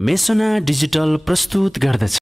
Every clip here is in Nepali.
मेसोना डिजिटल प्रस्तुत गर्दछ।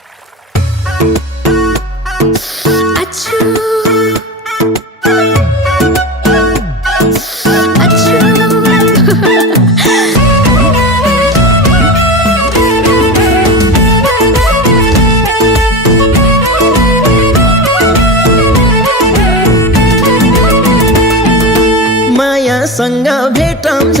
मायासँग भेटन्छ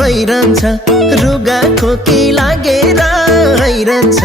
भइरहन्छ, रुगा खोकी लागेर आइरहन्छ,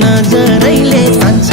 नजरैले तान्छ।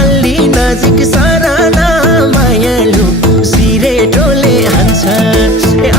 अलि नजिक सराना मायालु सिरेटोले हान्छ।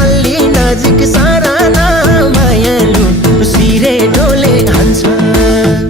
अलि नजिक सराना मायालु सिरेटोले हान्छ।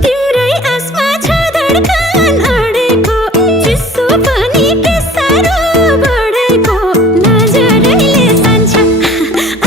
तिम्रै आसमा छ धड्कन अडेको, चिसो पनि के साह्रो बढेको, नजरैले तान्छ।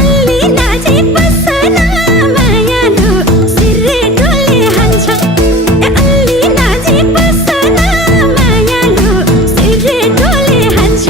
अलि नजिक बस्न मायालु सिरेटोले हान्छ। अलि नजिक बस्न मायालु सिरेटोले हान्छ।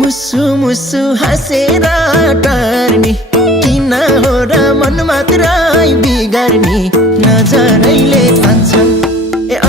मुसु मुसु हाँसेर टार्ने, किन हो र मन मात्रै बिगार्ने, नजरैले तान्छ।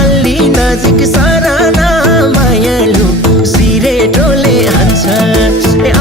अलि नजिक सराना मायालु सिरेटोले हान्छ।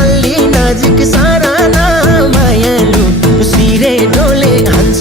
अलि नजिक सराना मायालु सिरेटोले हान्छ।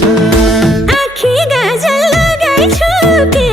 आँखी गाजल लगाइछु के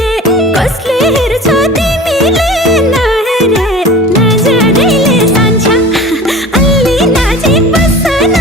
रे, कसले हेर्छ तिमीले नहेरे, नजरैले तान्छ। अलि नजिक बस्न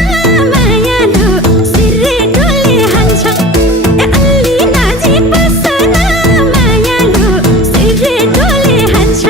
मायालु सिरेटोले हान्छ। अलि नजिक बस्न मायालु सिरेटोले हान्छ।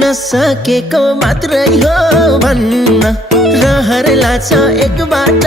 नसकेको मात्रै हो भन्न, रहर लाग्छ एकबाट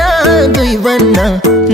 दुई बन्न,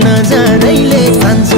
नजरैले तान्छ।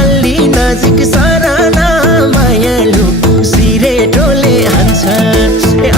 अलि नजिक सराना मायालु सिरेटोले हान्छ।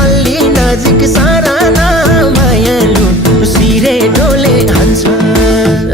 अलि नजिक सराना मायालु सिरेटोले हान्छ।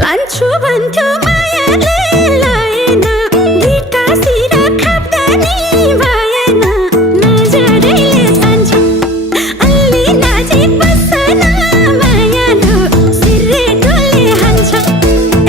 लान्छु भन्थ्यो मायाले लाएन, धिकासिर खाप्दा नि भएन, नजरैले तान्छ। अलि नजिक बस्न मायालु सिरेटोले हान्छ।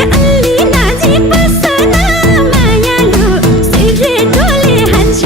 अलि नजिक बस्न मायालु सिरेटोले हान्छ।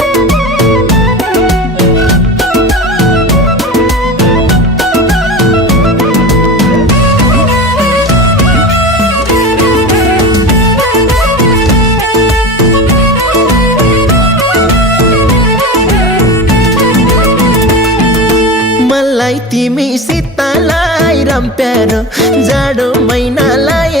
मलाई तिमी शीतलाई राम प्यारो, जाडो महिनालाई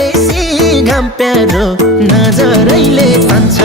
घाम प्यारो, नजरैले तान्छ।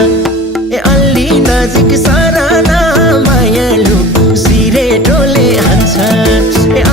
अलि नजिक सराना मायालु सिरेटोले हान्छ।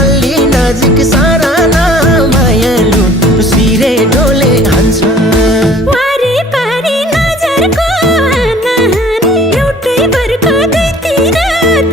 अलि नजिक सराना मायालु सिरेटोले हान्छ। वारिपारि नजरको हानाहान, एउटै बरको दुईतिर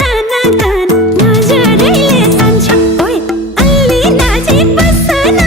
तानातान, नजरैले तान्छ। ओइ अलि नजिक बस्न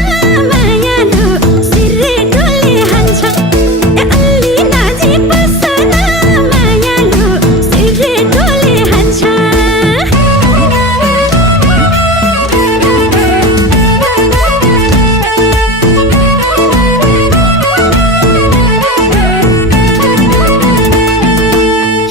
मायालु सिरेटोले हान्छ। अलि नजिक बस्न मायालु सिरेटोले हान्छ।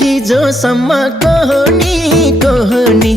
हिजोसम्म कोहनी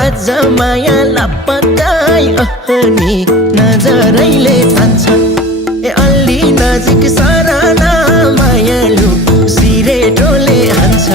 आज माया लापताई अहनी, नजरैले तान्छ। अलि नजिक सराना मायालु सिरेटोले हान्छ।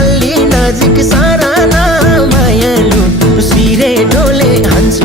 अलि नजिक सराना मायालु सिरेटोले हान्छ।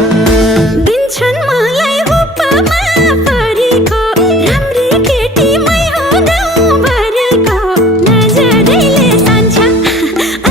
दिन्छन् मलाई उपमा परेको, राम्री केटी मै हो गाउँभरिको, नजरैले तान्छ।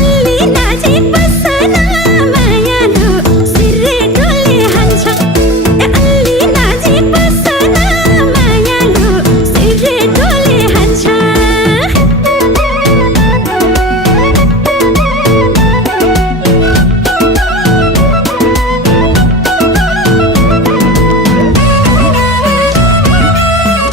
अलि नजिक बस्न मायालु सिरेटोले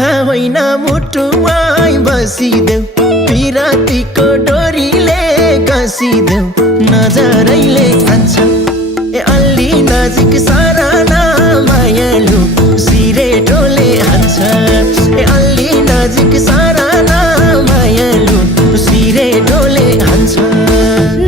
आँखा होइन मुटुमै बसिदेऊ पिरातीको डोरीले कसिदेऊ नजरैले खान्छ ए अलि नजिक सराना मायालु सिरेटोले हान्छ ए अलि नजिक सराना मायालु सिरेटोले हान्छ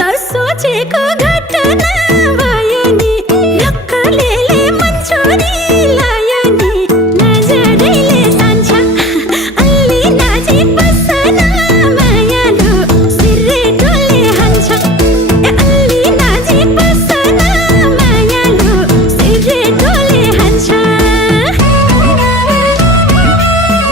नसोचेको घटना भयो नि नक्कलेले मन छोडिलायो नि नजरैले तान्छ अलि नजिक बस्न मायालु सिरेटोले हान्छ ए अलि नजिक बस्न मायालु सिरेटोले हान्छ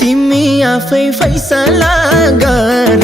तिमी आफै फैसला गर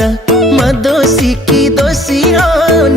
म दोषी कि दोषी हो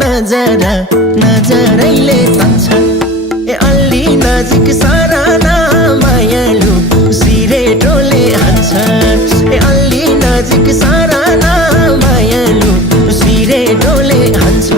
नजरैले तान्छ ए अलि नजिक सराना मायालु सिरेटोले हान्छ ए अलि नजिक सराना मायालु सिरेटोले हान्छ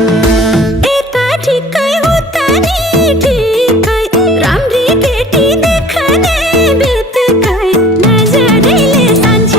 यता ठिकै उता नि ठिकै राम्री केटी देख्ने बित्तिकै नजरैले तान्छ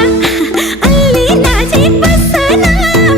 अलि नजिक बस्न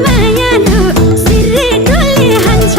मायालु सिरेटोले हान्छ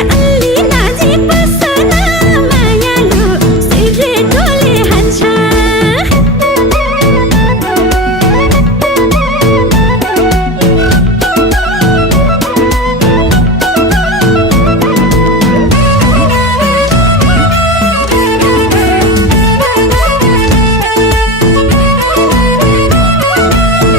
ए अलि नजिक बस्न मायालु सिरेटोले हान्छ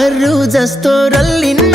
अरू जस्तो रल्लिन्न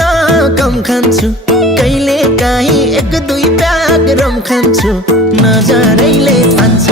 कम खान्छु कहिले काहीँ एक दुई प्याक रम खान्छु नजरैले तान्छ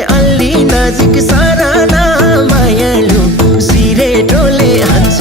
ए अलि नजिक सराना मायालु सिरेटोले हान्छ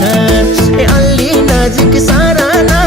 ए अलि नजिक सराना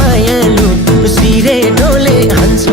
मायालु सिरेटोले हान्छ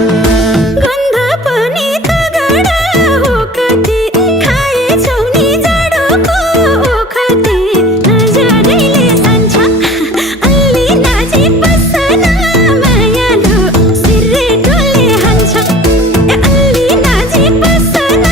गन्ध पनि तगडा हो कति खाएछौ नि जाडोको ओखती नजरैले तान्छ अलि नजिक बस्न मायालु सिरेटोले हान्छ ए अलि नजिक बस्न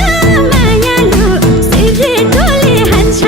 मायालु सिरेटोले हान्छ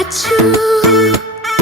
Achoo.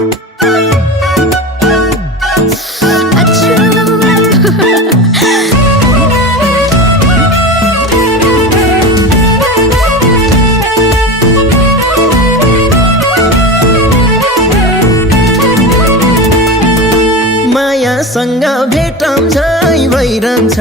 मायासँग भेटम झै भइरहन्छ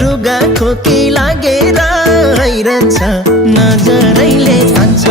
रुगा खोकी लागेर आइरहन्छ नजरैले तान्छ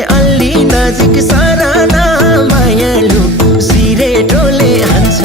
ए अलि नजिक सराना मायालु सिरेटोले हान्छ